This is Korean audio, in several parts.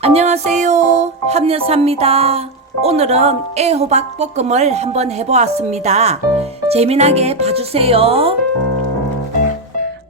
안녕하세요, 함여사입니다. 오늘은 애호박 볶음을 한번 해보았습니다. 재미나게 봐주세요.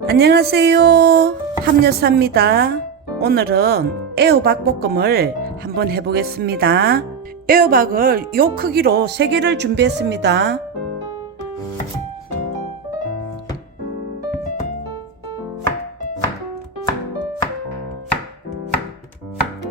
안녕하세요, 함여사입니다. 오늘은 애호박 볶음을 한번 해보겠습니다. 애호박을 요 크기로 3개를 준비했습니다.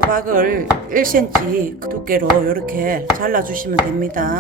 호박을 1cm 두께로 이렇게 잘라주시면 됩니다.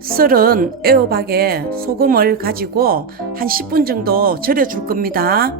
썰은 애호박에 소금을 가지고 한 10분 정도 절여줄 겁니다.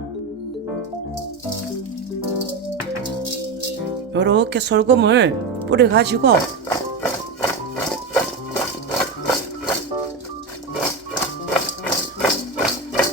이렇게 소금을 뿌려 가지고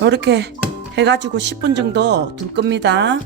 이렇게 해가지고 10분 정도 둘 겁니다.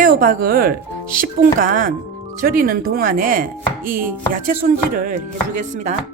애호박을 10분간 절이는 동안에 이 야채 손질을 해주겠습니다.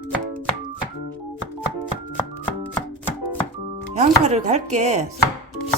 양파를 얇게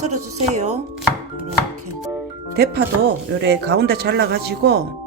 썰어주세요. 이렇게 대파도 요래 가운데 잘라가지고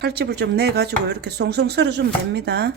칼집을 좀 내가지고 이렇게 송송 썰어주면 됩니다.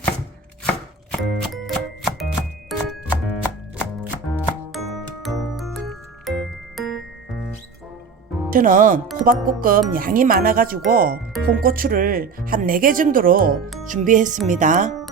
저는 호박볶음 양이 많아가지고 홍고추를 한 4개 정도로 준비했습니다.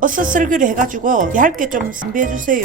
어슷 썰기로 해가지고 얇게 좀 준비해주세요.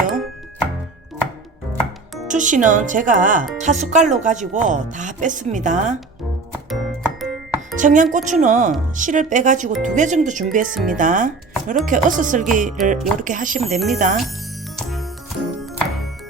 주씨는 제가 차숟갈로 가지고 다 뺐습니다. 청양고추는 씨를 빼가지고 2개 정도 준비했습니다. 이렇게 어슷 썰기를 이렇게 하시면 됩니다.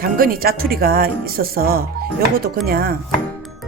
당근이 짜투리가 있어서 요것도 그냥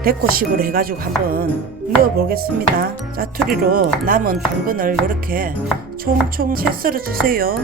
데코식으로 해가지고 한번 넣어 보겠습니다. 짜투리로 남은 당근을 이렇게 총총 채 썰어 주세요.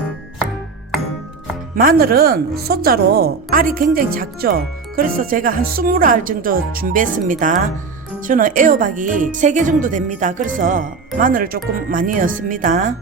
마늘은 소자로 알이 굉장히 작죠. 그래서 제가 한 20알 정도 준비했습니다. 저는 애호박이 3개 정도 됩니다. 그래서 마늘을 조금 많이 넣습니다.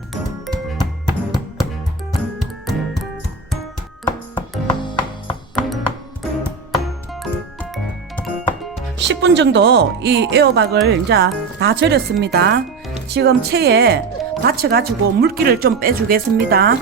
10분 정도 이 애호박을 이제 다 절였습니다. 지금 체에 받쳐가지고 물기를 좀 빼주겠습니다.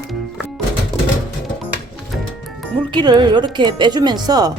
물기를 이렇게 빼주면서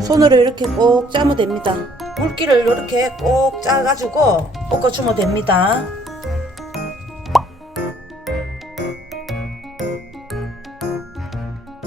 손으로 이렇게 꼭 짜면 됩니다. 물기를 이렇게 꼭 짜가지고 볶아주면 됩니다.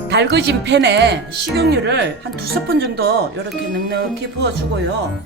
달궈진 팬에 식용유를 한 2스푼 정도 이렇게 넉넉히 부어주고요.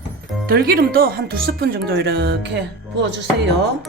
들기름도 한 2스푼 정도 이렇게 부어주세요.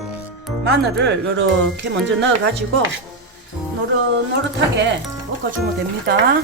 마늘을 이렇게 먼저 넣어가지고 노릇노릇하게 볶아주면 됩니다.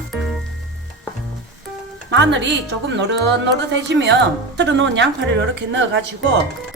마늘이 조금 노릇노릇해지면 썰어놓은 양파를 이렇게 넣어가지고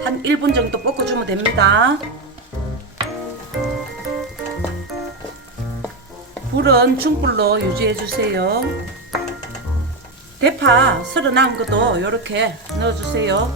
한 1분 정도 볶아주면 됩니다. 불은 중불로 유지해주세요. 대파 썰어놓은 것도 이렇게 넣어주세요.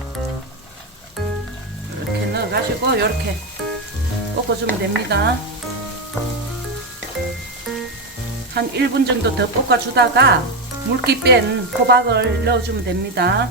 이렇게 넣어가지고 이렇게 볶아주면 됩니다. 한 1분 정도 더 볶아주다가 물기 뺀 호박을 넣어주면 됩니다.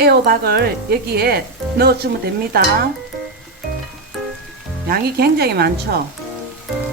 애호박을 여기에 넣어주면 됩니다. 양이 굉장히 많죠.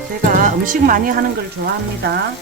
제가 음식 많이 하는 걸 좋아합니다.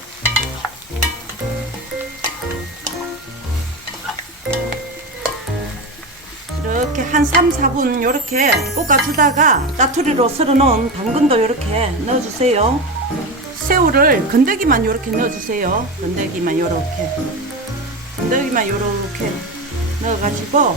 이렇게 한 3, 4분 이렇게 볶아주다가 짜투리로 썰어놓은 당근도 이렇게 넣어주세요. 새우를 건더기만 이렇게 넣어주세요. 건더기만 이렇게 넣어가지고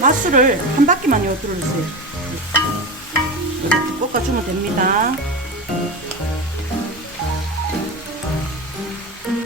맛술을 한 바퀴만 이렇게 둘러주세요. 이렇게 볶아주면 됩니다.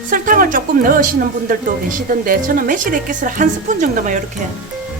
설탕을 조금 넣으시는 분들도 계시던데 저는 매실액기스를 한 스푼 정도만 이렇게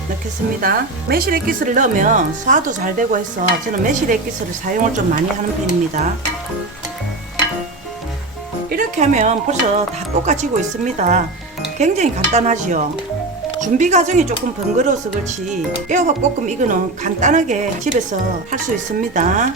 넣겠습니다. 매실액기스를 넣으면 소화도 잘 되고 해서 저는 매실액기스를 사용을 좀 많이 하는 편입니다. 이렇게 하면 벌써 다 볶아지고 있습니다. 굉장히 간단하지요. 준비 과정이 조금 번거로워서 그렇지 애호박 볶음 이거는 간단하게 집에서 할 수 있습니다.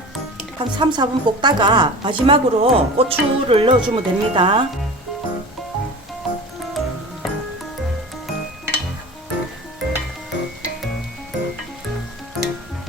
한 3, 4분 볶다가 마지막으로 고추를 넣어주면 됩니다.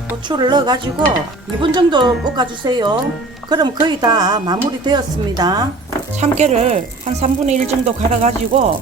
고추를 넣어가지고 2분 정도 볶아주세요. 그럼 거의 다 마무리 되었습니다. 참깨를 한 3분의 1 정도 갈아가지고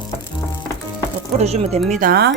뿌려주면 됩니다.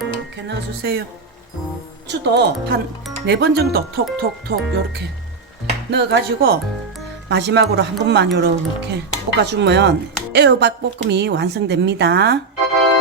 이렇게 넣어주세요. 고추도 한 4번 정도 톡톡톡 이렇게 넣어가지고 마지막으로 한 번만 이렇게 볶아주면 애호박 볶음이 완성됩니다.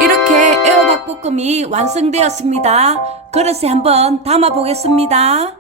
이렇게 애호박 볶음이 완성되었습니다. 그릇에 한번 담아 보겠습니다.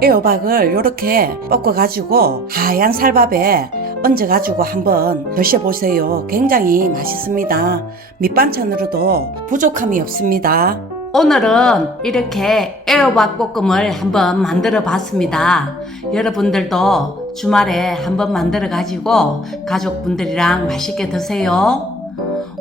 애호박을 이렇게 볶아가지고 하얀 쌀밥에 얹어가지고 한번 드셔보세요. 굉장히 맛있습니다. 밑반찬으로도 부족함이 없습니다. 오늘은 이렇게 애호박 볶음을 한번 만들어 봤습니다. 여러분들도 주말에 한번 만들어 가지고 가족분들이랑 맛있게 드세요.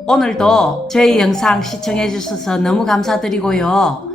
오늘도 저희 영상 시청해 주셔서 너무 감사드리고요.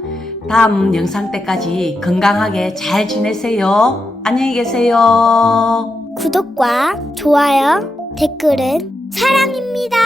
다음 영상 때까지 건강하게 잘 지내세요. 안녕히 계세요. 구독과 좋아요, 댓글은 사랑입니다.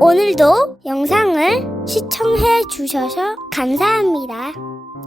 오늘도 영상을 시청해 주셔서 감사합니다.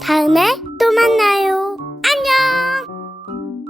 다음에 또 만나요.